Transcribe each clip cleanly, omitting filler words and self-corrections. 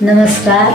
नमस्कार.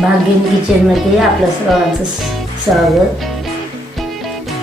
भाग्यम किचनमध्ये आपलं सर्वांचं स्वागत.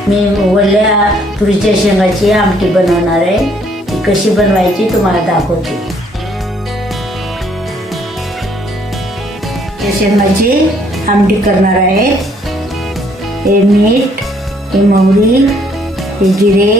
मी ओल्या तुरीच्या शेंगाची आमटी बनवणार आहे. ती कशी बनवायची तुम्हाला दाखवते. त्या शेंगाची आमटी करणार आहे. हे मीठ, हे मोहरी, हे जिरे,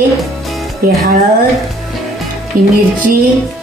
हे हळद, ही मिरची,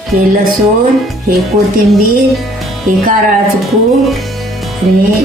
हे लसूण, हे कोथिंबीर, हे कारळाचं कूट आणि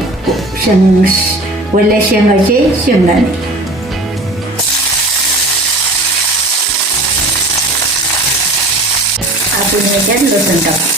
ओल्या शेंगाचे शेंगदाणे. आपण याच्यात लसूण टाकू.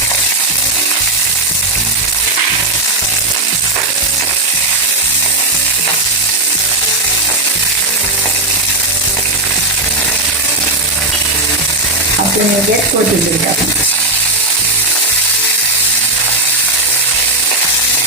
आपण याच्यात कोथिंबीर टाकू.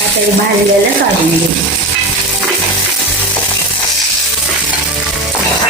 आता हे भाजलेलं काढून घेऊ.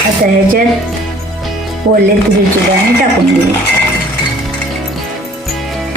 आता ह्याच्यात ओले तुरीचे दाणे टाकून घेऊ.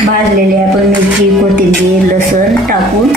भाजलेले आपण मिरची, कोथिंबीर, लसूण टाकून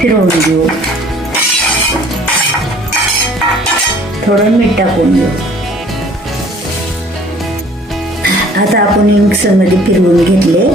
फिरवून घेऊ. थोडं मीठ टाकून घेऊ. आता आपण मिक्सरमध्ये फिरवून घेतले.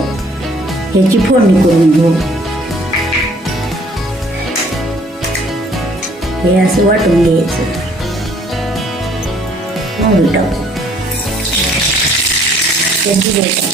ह्याची फोडणी करून घेऊ. हे असं वाटून घ्यायचं. मोहरी टाकू. जिरे टाकू.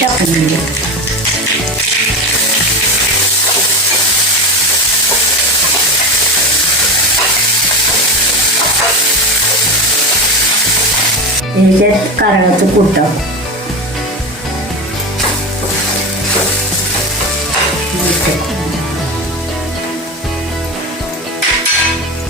टाकून घेऊ. ह्याच्यात कारळाचं कूट टाकू.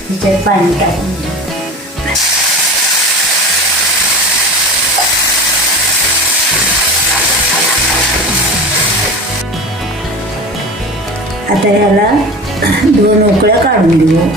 ह्याच्यात पाणी टाकून आता ह्याला 2 उकळ्या काढून घेऊ.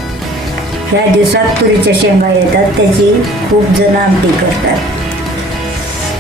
ह्या दिवसात तुरीच्या शेंगा येतात. त्याची खूप जण आमटी करतात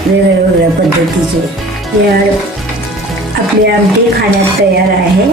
वेगळ्या वेगळ्या पद्धतीचे. आपली आमटी खाण्यात तयार आहे.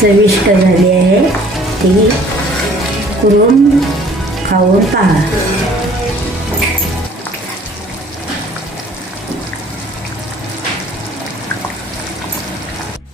चविष्ट झाली आहे. ती करून खाऊन पहा.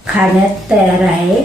खाण्यात तयार आहे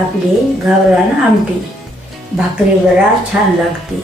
आपली गावरान आमटी. भाकरीवर छान लागते.